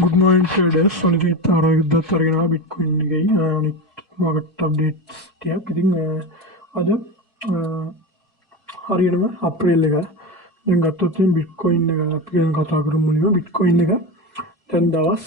Good morning traders. අනිත් ආරයුද්ධත් අරගෙන Bitcoin එකයි අනිත් මාකට් අප්ඩේට්ස් ටිකක්. ඉතින් අද හරියටම අප්‍රේල් එක දැන් ගත්තොත් බිට්කොයින් එක අපි ගැන කතා කරමු මුලින්ම. බිට්කොයින් එක දැන් දවස්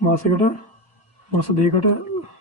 මාස දෙකකට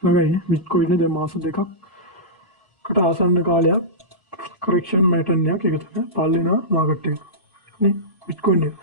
ළඟයි. බිට්කොයින් දැන් මාස දෙකකට ආසන්න කාලයක් correction pattern එකක් එකතන පාල් වෙනවා මාකට් එක. නේ බිට්කොයින් එක.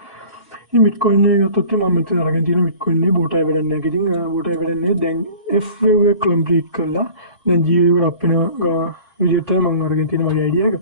මේ බිට්කොයින් එක ගත්තොත් මම මෙතන අරගෙන තියෙන බිට්කොයින් එකේ බෝටා එවිඩන්ස් එක. ඉතින් බෝටා එවිඩන්ස් එක දැන් FAU එක කම්ප්ලීට් කරලා දැන් GAU එක අප් වෙනවා විදිහට මම අරගෙන තියෙන මගේ අයිඩියා එක.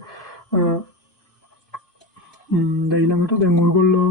දැන් ඊළඟට දැන් ඔයගොල්ලෝ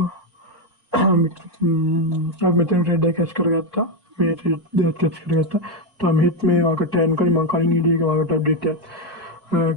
මෙතන ට්‍රේඩ් එක කැච් කරගත්තා. මේ ට්‍රේඩ් එක කැච් කරගත්තා. තාමත් මේ මාකට් එක කලින් මම කලින් වීඩියෝ එකේ මාකට් අප්ඩේට් එකක්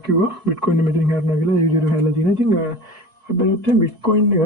කිව්වා බිට්කොයින් එක මෙතනින් හරිනවා කියලා. ඒ විදිහට හැලලා තියෙනවා. ඉතින් හැබැයි බිට්කොයින් එක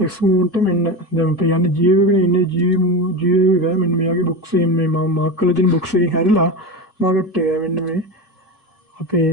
next move මෙන්න දැන් අපි යන්නේ GAU එකේ ඉන්නේ GAU එක මෙන්න මෙයාගේ box එකෙන් මේ මම මාක් කරලා තියෙන box එකෙන් හැරිලා මාකට් එක මෙන්න මේ අපේ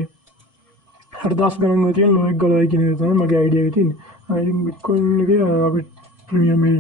4000 ගණන් වල තියෙන low එක ගලවයි කියන එක තමයි මගේ අයිඩියා එකේ තියෙන්නේ. ඉතින් බිට්කොයින් එකේ අපි ප්‍රීමියම් මේ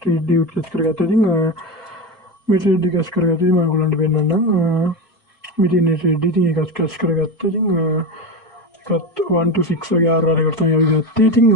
ට්‍රේඩ් එක කැච් කරගත්තා. ඉතින් මේ ට්‍රේඩ් එක කැච් කරගත්තා. මම ඔයගොල්ලන්ට පෙන්නන්නම්. මෙතන ට්‍රේඩ් ඉතින් ඒක කැච් කරගත්තා. ඉතින් ඒකත් 1 to 6 වගේ RR එකට තමයි අපි ගත්තේ. ඉතින්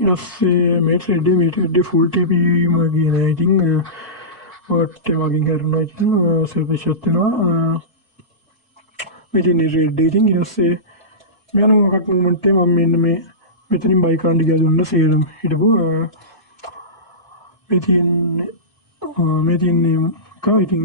ඊළඟට මේ ට්‍රේඩ් ෆුල් TP මගේ නෑ. ඉතින් ඔට් වගේ කරනවා. ඉතින් සෙල්ෆ් ෂොට් වෙනවා. මෙතන ට්‍රේඩ් ඉතින් ඊළඟට මෙයන් මොකක් මොමන්ට් එක මම මෙන්න මේ මෙතනින් බයි කරන්න ගියා දුන්න සේලම් හිටපු මෙතන කා ඉතින්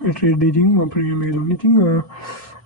ට්‍රේඩ් ඉතින් මම ප්‍රීමියම් එක දුන්නා. ඉතින්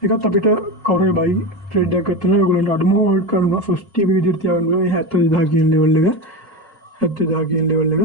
ඒකත් අපිට කවුරු බයි ට්‍රේඩ් එකක් ගත්තම ඒගොල්ලන්ට අඩුම හෝල්ඩ් කරනවා. ෆස්ට් TP විදිහට තියාගන්න ඕනේ 70000 කියන ලෙවල් එක. 70000 කියන ලෙවල් එක.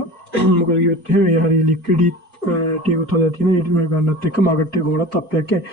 මොකද කිව්වොත් එහෙම මේ හරිය ලික්විඩිටි එකත් හදලා තියෙනවා. ඒක මේ ගන්නත් එක්ක මාකට් එක කොහොමවත් අප් එකක් එයි.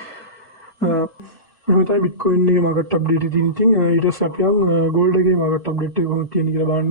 එහෙනම් තමයි බිට්කොයින් එකේ මාකට් අප්ඩේට් එක තියෙන. ඉතින් ඊට පස්සේ අපි ගෝල්ඩ් එකේ මාකට් අප්ඩේට් එක කොහොමද තියෙන්නේ කියලා බලන්න.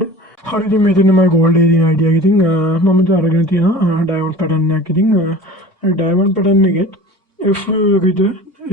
හරි ඉතින් මේ තියෙන මගේ ගෝල්ඩ් එකේ තියෙන අයිඩියා එක. ඉතින් මම දැන් අරගෙන තියෙනවා ඩයමන්ඩ් පැටර්න් එකක්. ඉතින් ඩයමන්ඩ් පැටර්න් එකේ FAU එක විතර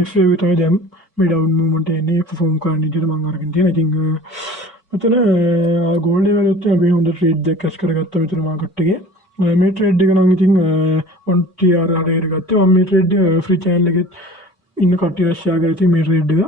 FAU තමයි දැන් මේ ඩවුන් මූව්මන්ට් එන්නේ පර්ෆෝම් කරන විදිහට මම අරගෙන තියෙනවා. ඉතින් මෙතන ගෝල්ඩ් එක වලත් අපි හොඳ ට්‍රේඩ් එකක් කැච් කරගත්තා මෙතන මාකට් එකේ. මේ ට්‍රේඩ් එක නම් ඉතින් 1TR හරියට ගත්තා. මම මේ ට්‍රේඩ් ෆ්‍රී channel එකේ ඉන්න කට්ටිය ෂෙයා කරලා තියෙන මේ ට්‍රේඩ් එක.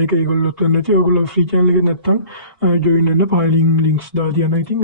ඒක ඒගොල්ලොත් නැති ඔයගොල්ලෝ ෆ්‍රී channel එකේ නැත්තම් ජොයින් වෙන්න පයිලින් ලින්ක්ස් දාලා තියනවා. ඉතින්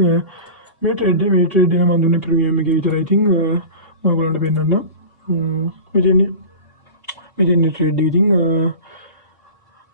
මේ ට්‍රේඩ් එක මම දුන්නේ ප්‍රීමියම් එකේ විතරයි. ඉතින් මම ඔයගොල්ලන්ට පෙන්නන්නම්. මෙතන ට්‍රේඩ් එක ඉතින්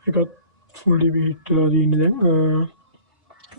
ඒකත් ෆුල් DB හිට් වෙලා තියෙන්නේ දැන්.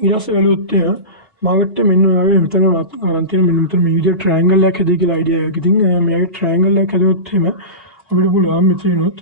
ඊට පස්සේ බලුවොත් මාකට් එක මෙන්න ඔයාගේ මෙතන අරන් තියෙන මෙන්න මෙතන මේ විදිහට ට්‍රයැන්ගල් එකක් හැදෙයි කියලා අයිඩියා එකක්. ඉතින් මෙයාගේ ට්‍රයැන්ගල් එකක් හැදුවොත් එහෙම අපිට පුළුවන් මෙතනොත්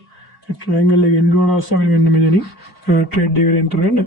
ට්‍රයැන්ගල් එක එන්න ඕන අවශ්‍ය වෙන්නේ මෙන්න මෙතනින් ට්‍රේඩ් එකට එන්ටර් වෙන්න.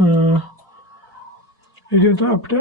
ඒ විදිහට අපිට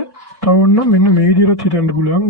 තවන්න මෙන්න මේ විදිහට හිතන්න පුළුවන්.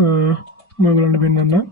මම ඔයගලන්ට පෙන්නන්නම්.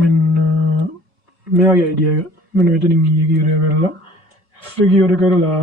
මෙන්න මෙයාගේ අයිඩියා එක මෙන්න මෙතනින් ගියේ කියලා කරලා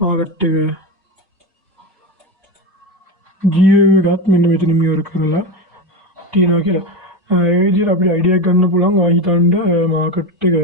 මාකට් එක GAU එකත් මෙන්න මෙතනින් ඉවර කරලා තියනවා කියලා. ඒ විදිහට අපිට අයිඩියා ගන්න පුළුවන්. හිතන්න මාකට් එක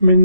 මෙන්න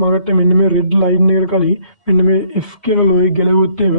මාකට් එක මෙන්න මේ රෙඩ් ලයින් එකට කලින් මෙන්න මේ F කියන ලෝ එක ගැලවුවොත් එහෙම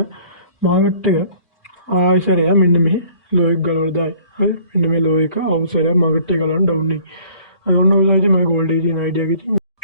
මාකට් එක ආයෙසරය මෙන්න මේ ලෝ එක ගලවලා දායි. හරි මෙන්න මේ ලෝ එක අවසරය මාකට් එක ගලවන්න ඩවුන් එක. ඔන්න ඔය විදිහට මම ගෝල්ඩ් එකේ තියෙන අයිඩියා එක.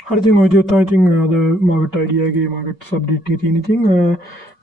හරි ඉතින් ඔය විදිහට තමයි ඉතින් අද මාකට් අයිඩියා එකේ මාකට් අප්ඩේට් එකේ තියෙන. ඉතින්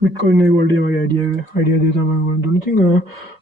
බිට්කොයින් එකේ ගෝල්ඩ් එකේ මගේ අයිඩියා දෙය තමයි ඔයගොල්ලෝ දුන්නේ. ඉතින්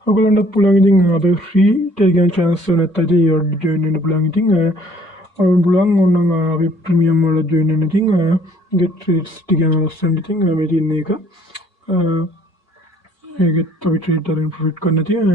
ඔයගොල්ලන්ටත් පුළුවන් ඉතින් අපේ ෆ්‍රී ටෙලිග්‍රෑම් channels එක නැත්නම් ඉතින් ජොයින් වෙන්න පුළුවන්. ඉතින් පුළුවන් ඕනනම් අපි ප්‍රීමියම් වල ජොයින් වෙන්න. ඉතින් get trades ටික අවශ්‍යයි. ඉතින් මේ තියෙන එක ඒකත් අපි ට්‍රේඩ් වලින් ප්‍රොෆිට් කරන්න තියෙන.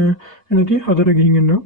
එනදී හදට ගිහින් එන්න